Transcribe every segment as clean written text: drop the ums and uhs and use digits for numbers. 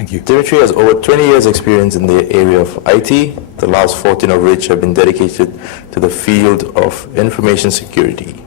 Thank you. Dimitri has over 20 years experience in the area of IT, the last 14 of which have been dedicated to the field of information security,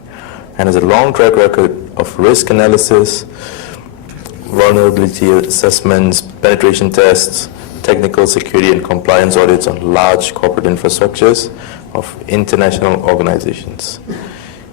and has a long track record of risk analysis, vulnerability assessments, penetration tests, technical security and compliance audits on large corporate infrastructures of international organizations.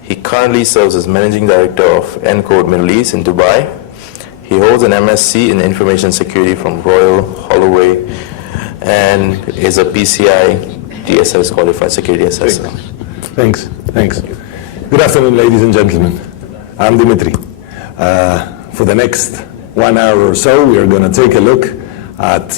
He currently serves as Managing Director of Encode Middle East in Dubai. He holds an MSc in Information Security from Royal Holloway and is a PCI DSS qualified security assessor. Thanks. Good afternoon, ladies and gentlemen. I'm Dimitri. For the next 1 hour or so, we are going to take a look at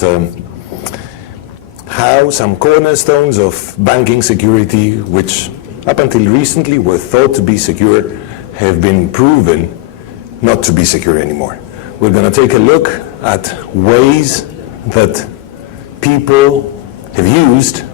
how some cornerstones of banking security, which up until recently were thought to be secure, have been proven not to be secure anymore. We're going to take a look at ways that people have used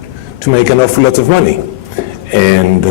to make an awful lot of money, and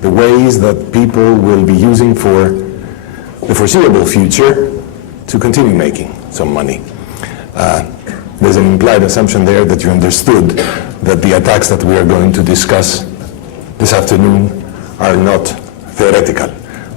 the ways that people will be using for the foreseeable future to continue making some money. There's an implied assumption there that you understood that the attacks that we are going to discuss this afternoon are not theoretical,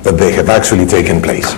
but they have actually taken place.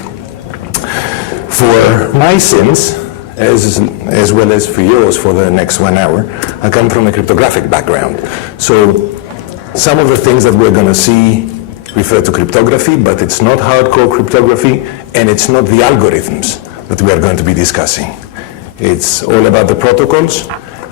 For my sins, as well as for yours for the next 1 hour, I come from a cryptographic background. So some of the things that we're going to see refer to cryptography, but it's not hardcore cryptography, and it's not the algorithms that we are going to be discussing. It's all about the protocols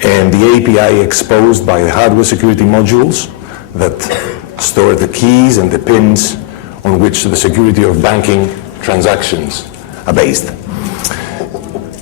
and the API exposed by the hardware security modules that store the keys and the pins on which the security of banking transactions are based.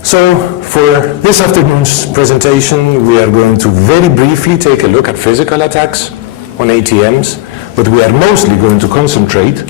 So for this afternoon's presentation, we are going to very briefly take a look at physical attacks on ATMs, but we are mostly going to concentrate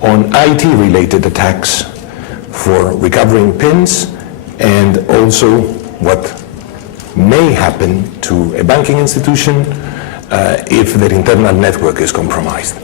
on IT-related attacks for recovering pins and also what may happen to a banking institution if their internal network is compromised.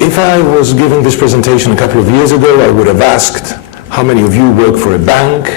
If I was giving this presentation a couple of years ago, I would have asked how many of you work for a bank,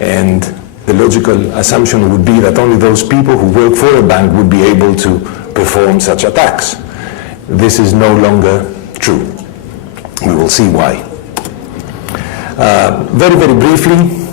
and the logical assumption would be that only those people who work for a bank would be able to perform such attacks. This is no longer true. We will see why. Very, very briefly,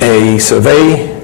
a survey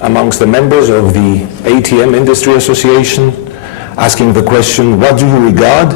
amongst the members of the ATM Industry Association asking the question, what do you regard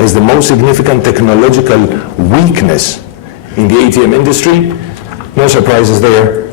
as the most significant technological weakness in the ATM industry? No surprises there.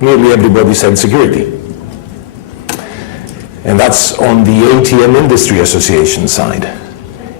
Nearly everybody said security. And that's on the ATM Industry Association side.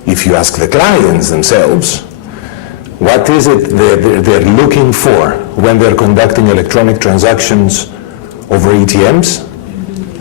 If you ask the clients themselves, what is it they're looking for when they're conducting electronic transactions over ATMs?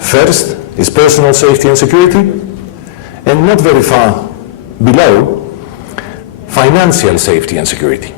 First is personal safety and security, and not very far below, financial safety and security.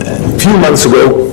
A few months ago,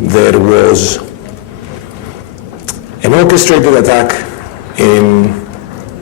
there was an orchestrated attack in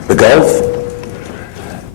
the Gulf.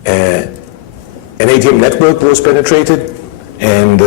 An ATM network was penetrated, and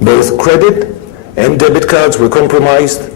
both credit and debit cards were compromised.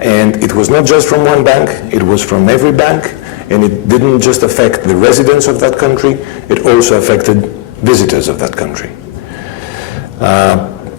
And it was not just from one bank, it was from every bank, and it didn't just affect the residents of that country, it also affected visitors of that country.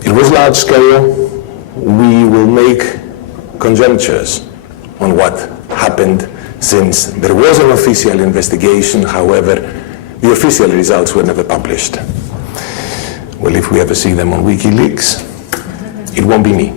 It was large scale. We will make conjectures on what happened, since there was an official investigation. However, the official results were never published. Well, if we ever see them on WikiLeaks, it won't be me.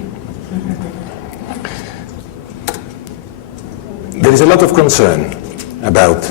There is a lot of concern about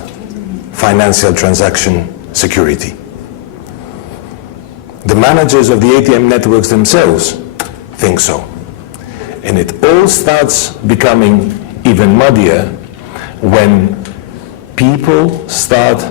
financial transaction security. The managers of the ATM networks themselves think so. And it all starts becoming even muddier when people start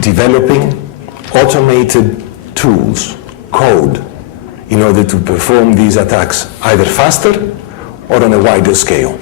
developing automated tools, code, in order to perform these attacks either faster or on a wider scale.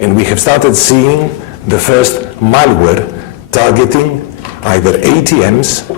And we have started seeing the first malware targeting either ATMs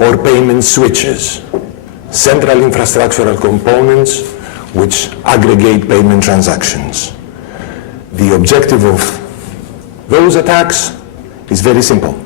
or payment switches, central infrastructural components which aggregate payment transactions. The objective of those attacks is very simple.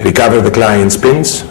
Recover the client's PINs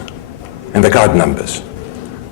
and the card numbers.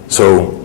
So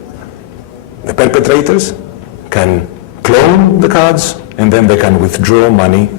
the perpetrators can clone the cards and then they can withdraw money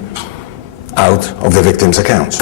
out of the victim's accounts.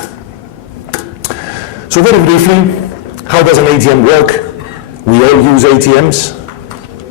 So very briefly, how does an ATM work? We all use ATMs.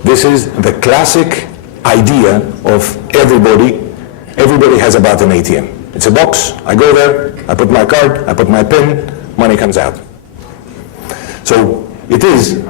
This is the classic idea of everybody. Everybody has about an ATM. It's a box, I go there, I put my card, I put my PIN, money comes out. So it is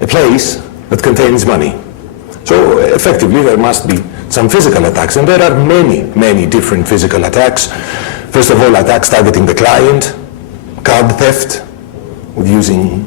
a place that contains money. So effectively there must be some physical attacks, and there are many, many different physical attacks. First of all, attacks targeting the client, card theft, with using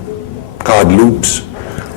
card loops,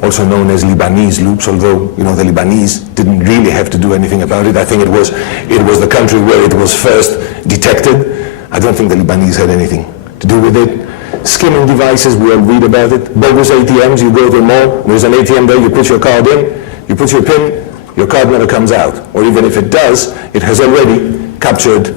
also known as Lebanese loops, although the Lebanese didn't really have to do anything about it. I think it was the country where it was first detected. I don't think the Lebanese had anything to do with it. Skimming devices, we all read about it. Bogus ATMs, you go to a mall, there's an ATM there, you put your card in, you put your PIN, your card never comes out. Or even if it does, it has already captured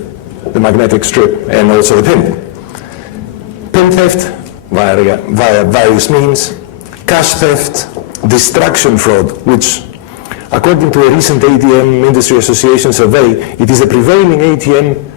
the magnetic strip and also the PIN. PIN theft via various means, cash theft, distraction fraud, which according to a recent ATM Industry Association survey, it is a prevailing ATM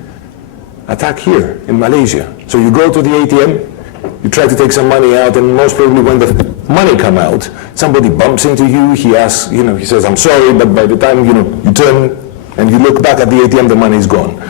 attack here in Malaysia. So you go to the ATM, you try to take some money out, and most probably when the money come out, somebody bumps into you, he asks, he says, I'm sorry, but by the time, you turn and you look back at the ATM, the money is gone.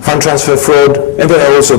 Fund transfer fraud, and there are also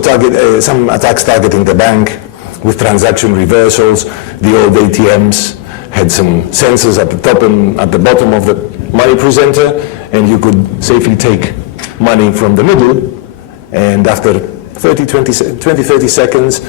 some attacks targeting the bank with transaction reversals. The old ATMs had some sensors at the top and at the bottom of the money presenter, and you could safely take money from the middle, and after 20-30 seconds,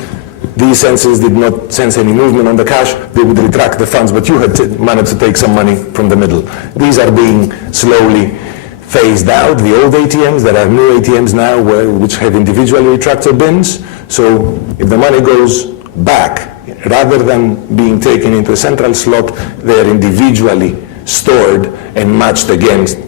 these sensors did not sense any movement on the cash. They would retract the funds, but you had managed to take some money from the middle. These are being slowly phased out, the old ATMs. There are new ATMs now which have individual retractor bins. So if the money goes back, rather than being taken into a central slot, they're individually stored and matched against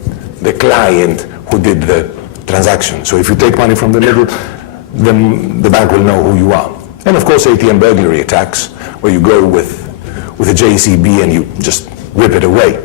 the client who did the transaction. So if you take money from the middle, then the bank will know who you are. And of course, ATM burglary attacks, where you go with a JCB and you just rip it away.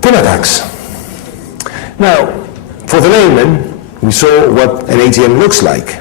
PIN attacks. Now, for the layman, we saw what an ATM looks like.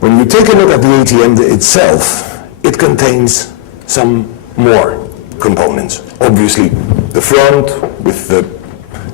When you take a look at the ATM itself, it contains some more components. Obviously, the front with the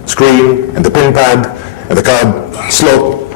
screen and the PIN pad and the card slot.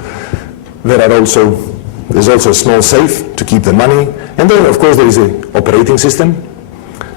There's also a small safe to keep the money. And then, of course, there is an operating system,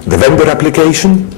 the vendor application,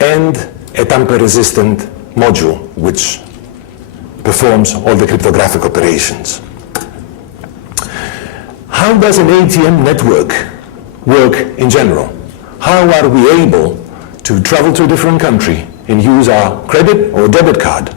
and a tamper-resistant module, which performs all the cryptographic operations. How does an ATM network work in general? How are we able to travel to a different country and use our credit or debit card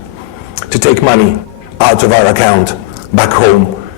to take money out of our account back home?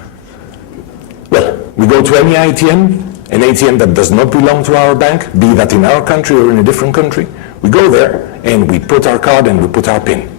Well, we go to any ATM, an ATM that does not belong to our bank, be that in our country or in a different country. We go there and we put our card and we put our PIN.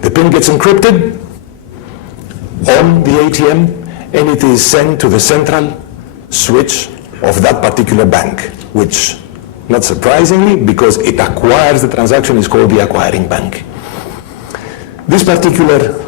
The PIN gets encrypted on the ATM and it is sent to the central switch of that particular bank, which, not surprisingly, because it acquires the transaction, is called the acquiring bank. This particular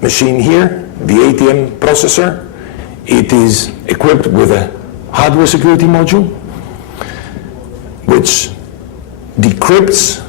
machine here, the ATM processor, it is equipped with a hardware security module which decrypts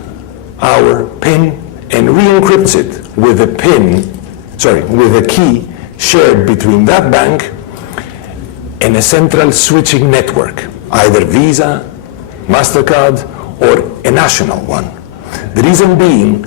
our PIN and re-encrypts it with a key shared between that bank and a central switching network, either Visa, MasterCard, or a national one. The reason being,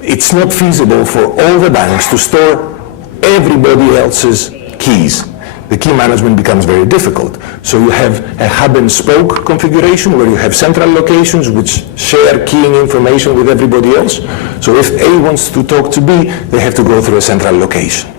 it's not feasible for all the banks to store everybody else's keys. the key management becomes very difficult. So you have a hub and spoke configuration where you have central locations which share keying information with everybody else. So if A wants to talk to B, they have to go through a central location.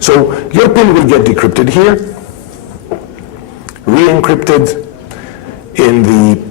So your PIN will get decrypted here, re-encrypted in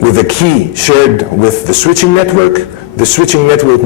with a key shared with the switching network. The switching network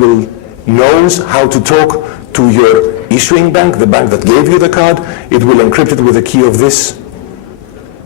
knows how to talk to your issuing bank, the bank that gave you the card. It will encrypt it with a key of this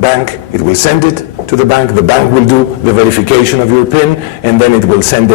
bank. It will send it to the bank. The bank will do the verification of your PIN, and then it will send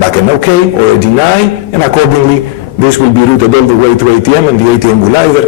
back an OK or a deny, and accordingly, this will be routed all the way to ATM, and the ATM will either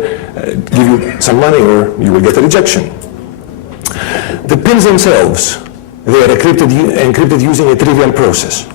give you some money or you will get a rejection. The PINs themselves, they are encrypted using a trivial process.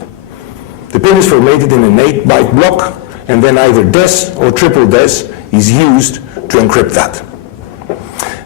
The PIN is formatted in an 8-byte block, and then either DES or triple DES is used to encrypt that.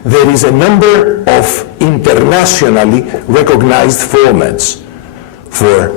There is a number of internationally recognized formats for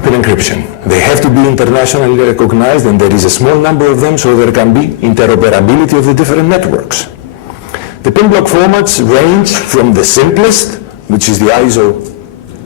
PIN encryption. They have to be internationally recognized, and there is a small number of them, so there can be interoperability of the different networks. The PIN block formats range from the simplest, which is the ISO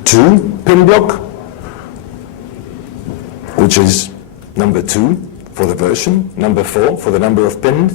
2 PIN block, which is number 2 for the version, number 4 for the number of PIN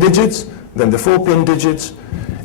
digits, then the 4 PIN digits,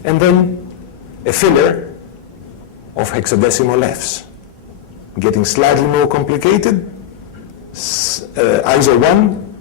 and then a filler of hexadecimal Fs. Getting slightly more complicated, ISO 1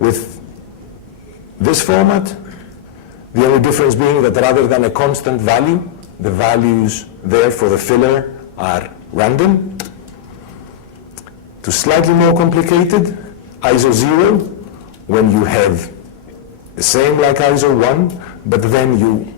with this format, the only difference being that rather than a constant value, the values there for the filler are random. To slightly more complicated, ISO 0, when you have the same like ISO 1, but then you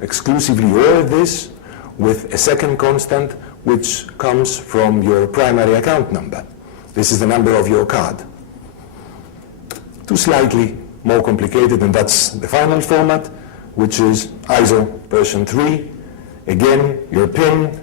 exclusively OR this with a second constant which comes from your primary account number. This is the number of your card. To slightly more complicated, and that's the final format, which is ISO version 3. Again, your PIN,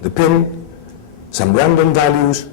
the PIN, some random values,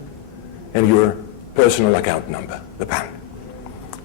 and your personal account number, the PAN.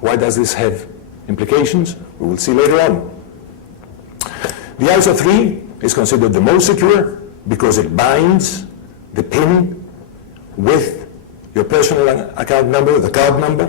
Why does this have implications? We will see later on. The ISO 3 is considered the most secure because it binds the PIN with your personal account number, the card number.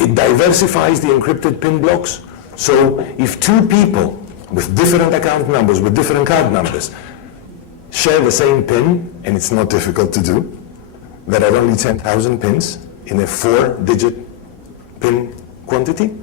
It diversifies the encrypted PIN blocks, so if two people with different account numbers, with different card numbers, share the same PIN, and it's not difficult to do, there are only 10,000 pins in a 4-digit PIN quantity,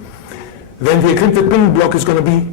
then the encrypted PIN block is going to be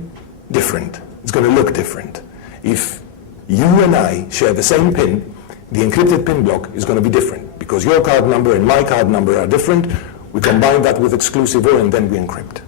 different. It's going to look different. If you and I share the same PIN, the encrypted PIN block is going to be different because your card number and my card number are different. We combine that with exclusive OR and then we encrypt.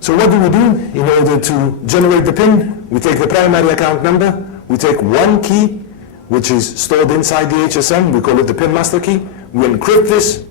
So what do we do in order to generate the PIN? We take the primary account number, we take one key which is stored inside the HSM, we call it the PIN master key, we encrypt this,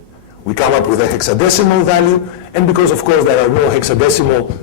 we come up with a hexadecimal value, and because of course there are no hexadecimal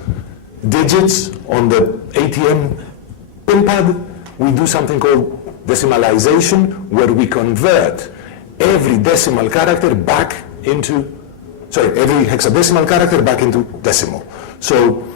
digits on the ATM PIN pad, we do something called decimalization, where we convert every decimal character back into, every hexadecimal character back into decimal. So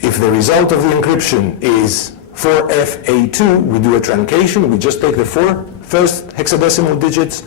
if the result of the encryption is 4FA2, we do a truncation, we just take the 4 first hexadecimal digits,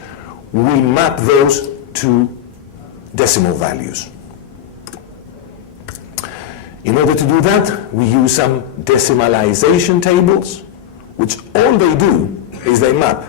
we map those to decimal values. In order to do that, we use some decimalization tables, which all they do is they map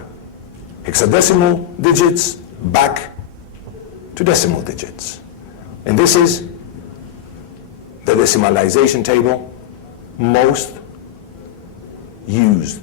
hexadecimal digits back to decimal digits. And this is the decimalization table most used.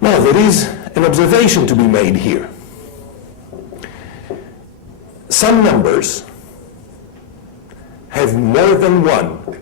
Now, there is an observation to be made here. Some numbers have more than one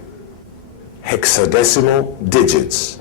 hexadecimal digits.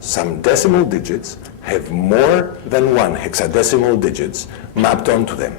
Some decimal digits have more than one hexadecimal digits mapped onto them.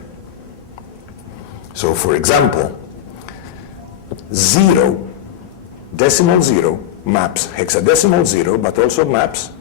So, for example, 0, decimal 0 maps hexadecimal 0, but also maps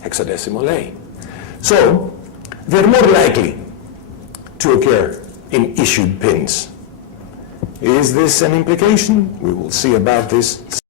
hexadecimal A. So, they're more likely to occur in issued PINs. Is this an implication? We will see about this.